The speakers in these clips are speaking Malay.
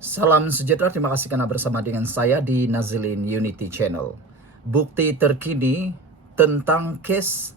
Salam sejahtera, terima kasih karena bersama dengan saya di Nazilin Unity Channel. Bukti terkini tentang kes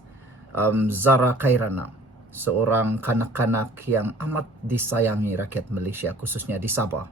Zara Khairana, seorang kanak-kanak yang amat disayangi rakyat Malaysia, khususnya di Sabah.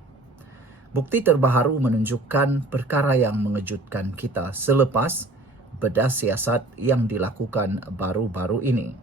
Bukti terbaru menunjukkan perkara yang mengejutkan kita selepas bedah siasat yang dilakukan baru-baru ini.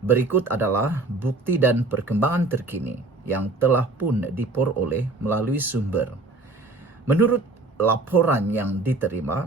Berikut adalah bukti dan perkembangan terkini yang telah pun diperoleh melalui sumber. Menurut laporan yang diterima,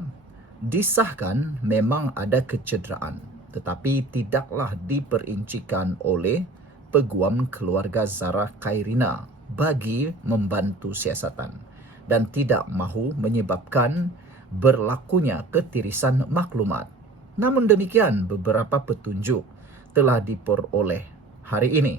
disahkan memang ada kecederaan, tetapi tidaklah diperincikan oleh peguam keluarga Zara Khairina bagi membantu siasatan dan tidak mahu menyebabkan berlakunya ketirisan maklumat. Namun demikian, beberapa petunjuk telah diperoleh hari ini.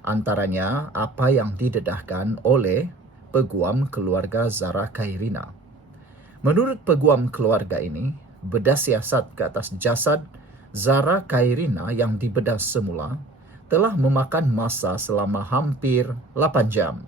Antaranya apa yang didedahkan oleh peguam keluarga Zara Khairina. Menurut peguam keluarga ini, bedah siasat ke atas jasad Zara Khairina yang dibedah semula telah memakan masa selama hampir 8 jam.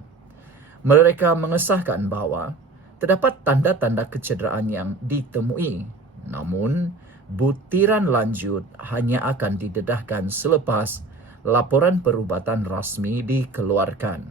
Mereka mengesahkan bahawa terdapat tanda-tanda kecederaan yang ditemui, namun butiran lanjut hanya akan didedahkan selepas laporan perubatan rasmi dikeluarkan.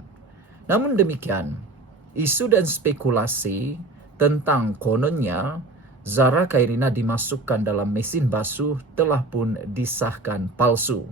Namun demikian, isu dan spekulasi tentang kononnya Zara Khairina dimasukkan dalam mesin basuh telah pun disahkan palsu.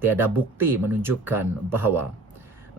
Tiada bukti menunjukkan bahawa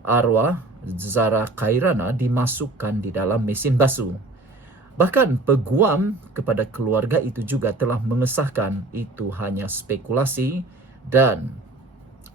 arwah Zara Khairina dimasukkan di dalam mesin basuh. Bahkan peguam kepada keluarga itu juga telah mengesahkan itu hanya spekulasi, dan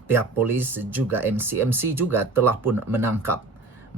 pihak polis juga MCMC juga telah pun menangkap,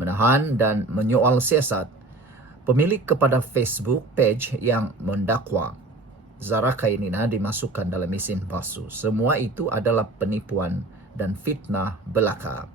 menahan dan menyoal siasat pemilik kepada Facebook page yang mendakwa Zara Khairina dimasukkan dalam mesin basuh. Semua itu adalah penipuan dan fitnah belaka.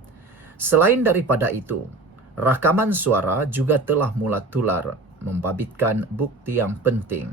Selain daripada itu, rakaman suara juga telah mula tular membabitkan bukti yang penting.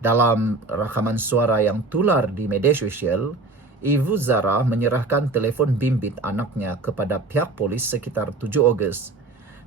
Dalam rakaman suara yang tular di media sosial, Ibu Zara menyerahkan telefon bimbit anaknya kepada pihak polis sekitar 7 Ogos.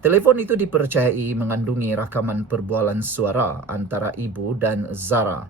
Telefon itu dipercayai mengandungi rakaman perbualan suara antara ibu dan Zara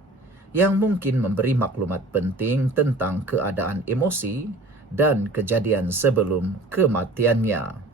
yang mungkin memberi maklumat penting tentang keadaan emosi dan kejadian sebelum kematiannya.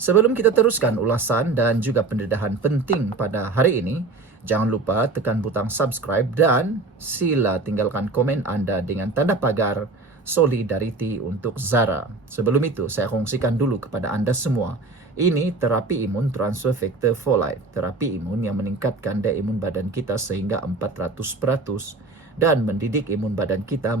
Sebelum kita teruskan ulasan dan juga pendedahan penting pada hari ini, jangan lupa tekan butang subscribe dan sila tinggalkan komen anda dengan tanda pagar solidariti untuk Zara. Sebelum itu, saya kongsikan dulu kepada anda semua. Ini terapi imun transfer factor for life. Terapi imun yang meningkatkan daya imun badan kita sehingga 400% dan mendidik imun badan kita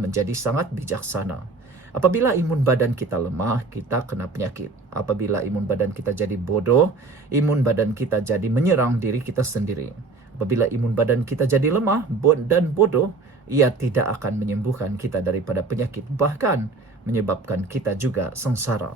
menjadi sangat bijaksana. Apabila imun badan kita lemah, kita kena penyakit. Apabila imun badan kita jadi bodoh, imun badan kita jadi menyerang diri kita sendiri. Apabila imun badan kita jadi lemah dan bodoh, ia tidak akan menyembuhkan kita daripada penyakit, bahkan menyebabkan kita juga sengsara.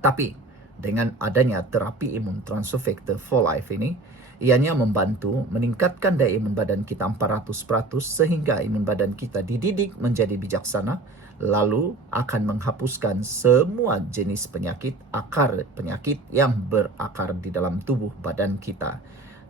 Tapi dengan adanya terapi imun transfer factor for life ini, ianya membantu meningkatkan daya imun badan kita 400% sehingga imun badan kita dididik menjadi bijaksana, lalu akan menghapuskan semua jenis penyakit, akar penyakit yang berakar di dalam tubuh badan kita.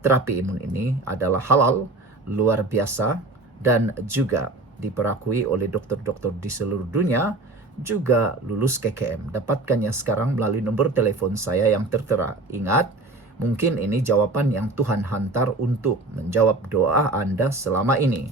Terapi imun ini adalah halal, luar biasa, dan juga diperakui oleh doktor-doktor di seluruh dunia, juga lulus KKM. Dapatkannya sekarang melalui nombor telefon saya yang tertera. Ingat, mungkin ini jawaban yang Tuhan hantar untuk menjawab doa anda selama ini.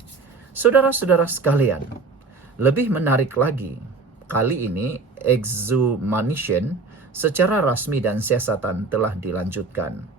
Saudara-saudara sekalian, lebih menarik lagi, kali ini exhumation secara rasmi dan siasatan telah dilanjutkan.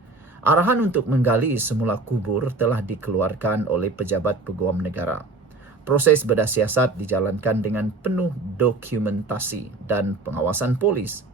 Arahan untuk menggali semula kubur telah dikeluarkan oleh pejabat peguam negara. Proses bedah siasat dijalankan dengan penuh dokumentasi dan pengawasan polis,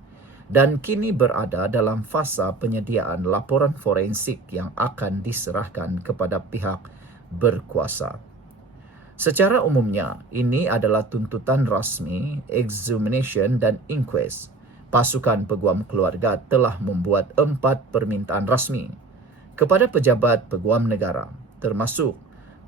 dan kini berada dalam fasa penyediaan laporan forensik yang akan diserahkan kepada pihak berkuasa. Secara umumnya, ini adalah tuntutan rasmi, exhumation dan inquest. Pasukan peguam keluarga telah membuat 4 permintaan rasmi kepada pejabat peguam negara, termasuk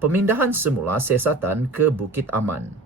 pemindahan semula siasatan ke Bukit Aman,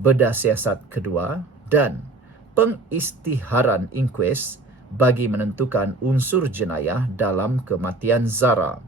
bedah siasat kedua, dan pengisytiharan inquest bagi menentukan unsur jenayah dalam kematian Zara.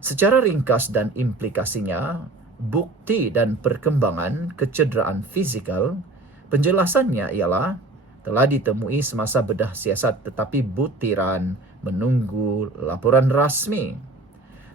Secara ringkas dan implikasinya, bukti dan perkembangan kecederaan fizikal, penjelasannya ialah telah ditemui semasa bedah siasat tetapi butiran menunggu laporan rasmi.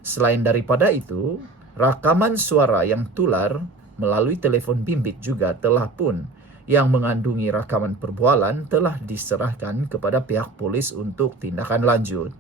Selain daripada itu, rakaman suara yang tular melalui telefon bimbit juga telah pun yang mengandungi rakaman perbualan telah diserahkan kepada pihak polis untuk tindakan lanjut.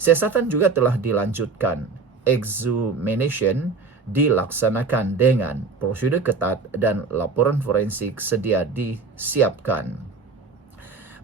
Siasatan juga telah dilanjutkan. Exhumation dilaksanakan dengan prosedur ketat dan laporan forensik sedia disiapkan.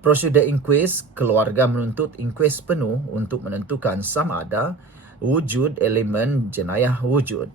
Prosedur inquest, keluarga menuntut inquest penuh untuk menentukan sama ada wujud elemen jenayah wujud.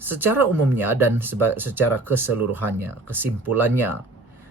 Secara umumnya dan secara keseluruhannya, kesimpulannya,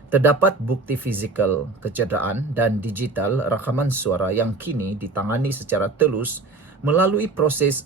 terdapat bukti fizikal kecederaan dan digital rakaman suara yang kini ditangani secara telus melalui proses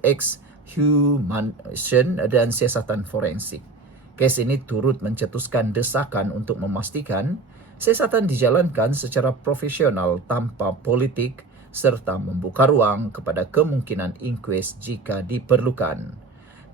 exhumation dan siasatan forensik. Kes ini turut mencetuskan desakan untuk memastikan siasatan dijalankan secara profesional tanpa politik serta membuka ruang kepada kemungkinan inquest jika diperlukan.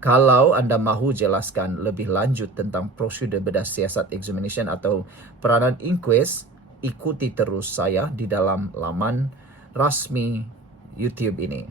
Kalau anda mahu jelaskan lebih lanjut tentang prosedur bedah siasat examination atau peranan inquest, ikuti terus saya di dalam laman rasmi YouTube ini.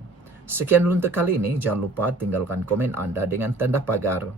Sekian untuk kali ini, jangan lupa tinggalkan komen anda dengan tanda pagar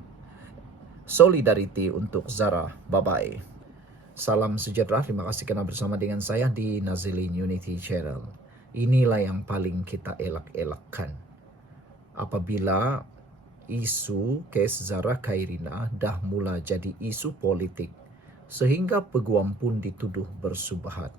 solidariti untuk Zara. Bye-bye. Salam sejahtera, terima kasih kerana bersama dengan saya di Nazilin Unity Channel. Inilah yang paling kita elak-elakkan. Apabila isu kes Zara Khairina dah mula jadi isu politik, sehingga peguam pun dituduh bersubhat.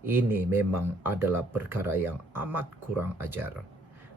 Ini memang adalah perkara yang amat kurang ajar.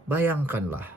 Bayangkanlah,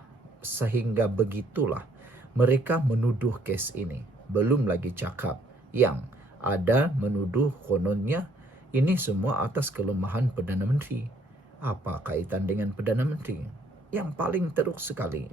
sehingga begitulah mereka menuduh kes ini. Belum lagi cakap yang ada menuduh kononnya ini semua atas kelemahan Perdana Menteri. Apa kaitan dengan Perdana Menteri? Yang paling teruk sekali,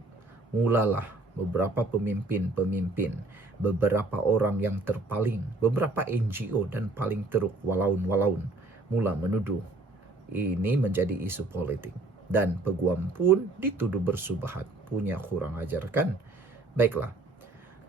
mulalah beberapa pemimpin, beberapa orang yang terpaling, beberapa NGO dan paling teruk walaun-walaun mula menuduh ini menjadi isu politik. Dan peguam pun dituduh bersubhat. Punya kurang ajar kan? Baiklah.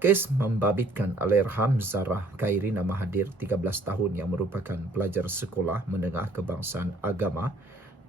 Kes membabitkan Allahyarham Zara Khairina Mahathir, 13 tahun, yang merupakan pelajar sekolah menengah kebangsaan agama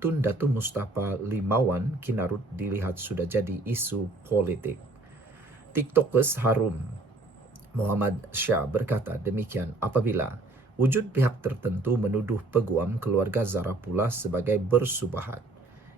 Tun Datu Mustafa Limawan Kinarut dilihat sudah jadi isu politik. TikTokers Harum Muhammad Shah berkata demikian apabila wujud pihak tertentu menuduh peguam keluarga Zara pula sebagai bersubhat.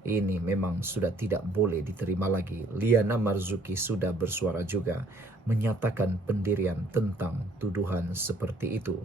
Ini memang sudah tidak boleh diterima lagi. Liana Marzuki sudah bersuara juga menyatakan pendirian tentang tuduhan seperti itu.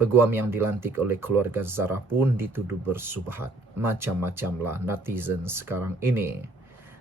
Peguam yang dilantik oleh keluarga Zara pun dituduh bersubhat. Macam-macamlah netizen sekarang ini.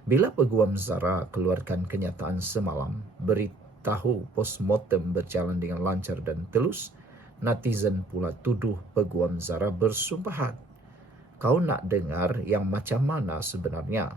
Bila peguam Zara keluarkan kenyataan semalam, beritahu postmortem berjalan dengan lancar dan telus, netizen pula tuduh peguam Zara bersubhat. Kau nak dengar yang macam mana sebenarnya?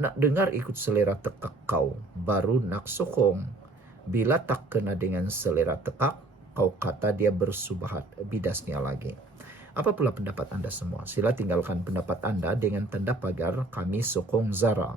Nak dengar ikut selera tekak kau, baru nak sokong. Bila tak kena dengan selera tekak, kau kata dia bersubhat, bidasnya lagi. Apa pula pendapat anda semua? Sila tinggalkan pendapat anda dengan tanda pagar kami sokong Zara.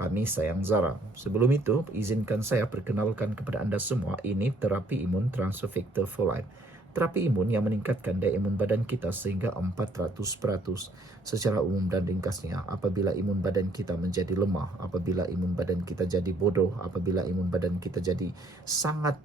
Kami sayang Zara. Sebelum itu, izinkan saya perkenalkan kepada anda semua, ini terapi imun transfer factor for life. Terapi imun yang meningkatkan daya imun badan kita sehingga 400%. Secara umum dan ringkasnya, apabila imun badan kita menjadi lemah, apabila imun badan kita jadi bodoh, apabila imun badan kita jadi sangat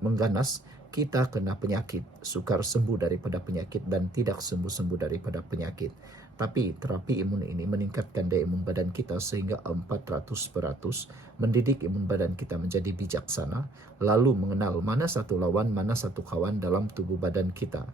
mengganas, kita kena penyakit, sukar sembuh daripada penyakit dan tidak sembuh-sembuh daripada penyakit. Tapi terapi imun ini meningkatkan daya imun badan kita sehingga 400%, mendidik imun badan kita menjadi bijaksana, lalu mengenal mana satu lawan, mana satu kawan dalam tubuh badan kita.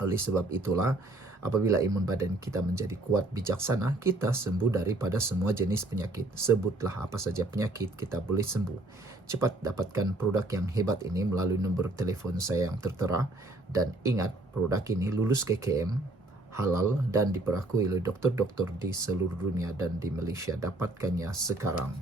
Oleh sebab itulah, apabila imun badan kita menjadi kuat bijaksana, kita sembuh daripada semua jenis penyakit. Sebutlah apa saja penyakit, kita boleh sembuh. Cepat dapatkan produk yang hebat ini melalui nombor telefon saya yang tertera. Dan ingat, produk ini lulus KKM, halal dan diperakui oleh doktor-doktor di seluruh dunia dan di Malaysia. Dapatkannya sekarang.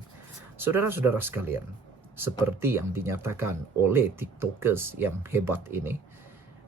Saudara-saudara sekalian, seperti yang dinyatakan oleh TikTokers yang hebat ini,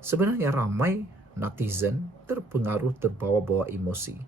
sebenarnya ramai netizen terpengaruh terbawa-bawa emosi.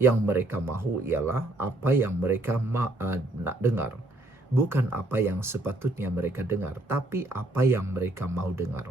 Yang mereka mahu ialah apa yang mereka nak dengar. Bukan apa yang sepatutnya mereka dengar, tapi apa yang mereka mahu dengar.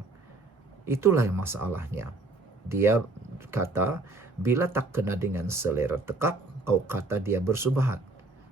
Itulah yang masalahnya. Dia kata, bila tak kena dengan selera tekak, kau kata dia bersubhat.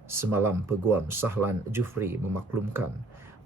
Semalam Peguam Sahlan Jufri memaklumkan,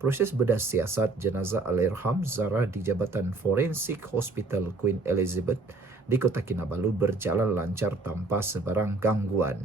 proses bedah siasat jenazah Allahyarham Zara di Jabatan Forensik Hospital Queen Elizabeth di Kota Kinabalu berjalan lancar tanpa sebarang gangguan.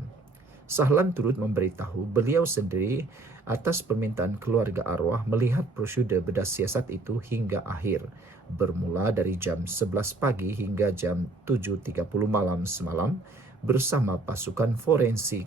Sahlan turut memberitahu beliau sendiri atas permintaan keluarga arwah melihat prosedur bedah siasat itu hingga akhir, bermula dari jam 11 pagi hingga jam 7.30 malam semalam bersama pasukan forensik.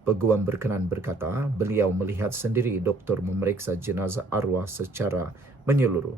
Peguam berkenan berkata, beliau melihat sendiri doktor memeriksa jenazah arwah secara menyeluruh.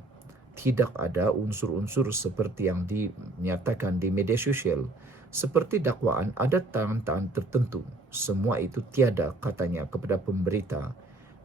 Tidak ada unsur-unsur seperti yang dinyatakan di media sosial. Seperti dakwaan ada tangan-tangan tertentu. Semua itu tiada, katanya kepada pemberita.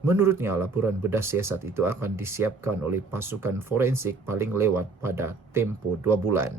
Menurutnya, laporan bedah siasat itu akan disiapkan oleh pasukan forensik paling lewat pada tempoh 2 bulan.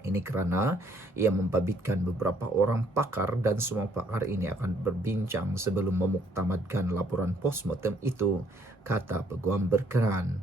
Ini kerana ia membabitkan beberapa orang pakar dan semua pakar ini akan berbincang sebelum memuktamadkan laporan postmortem itu, kata Peguam berkenan.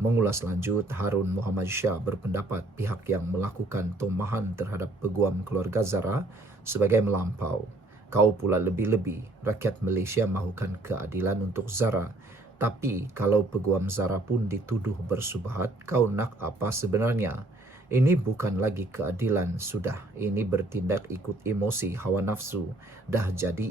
Mengulas lanjut, Harun Muhammad Shah berpendapat pihak yang melakukan tomahan terhadap peguam keluarga Zara sebagai melampau. Kau pula lebih-lebih, rakyat Malaysia mahukan keadilan untuk Zara. Tapi kalau peguam Zara pun dituduh bersubhat, kau nak apa sebenarnya? Ini bukan lagi keadilan, sudah. Ini bertindak ikut emosi, hawa nafsu. Dah jadi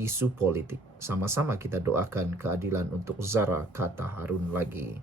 isu politik. Sama-sama kita doakan keadilan untuk Zara, kata Harun lagi.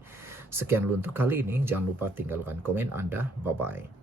Sekian dulu untuk kali ini. Jangan lupa tinggalkan komen Anda. Bye-bye.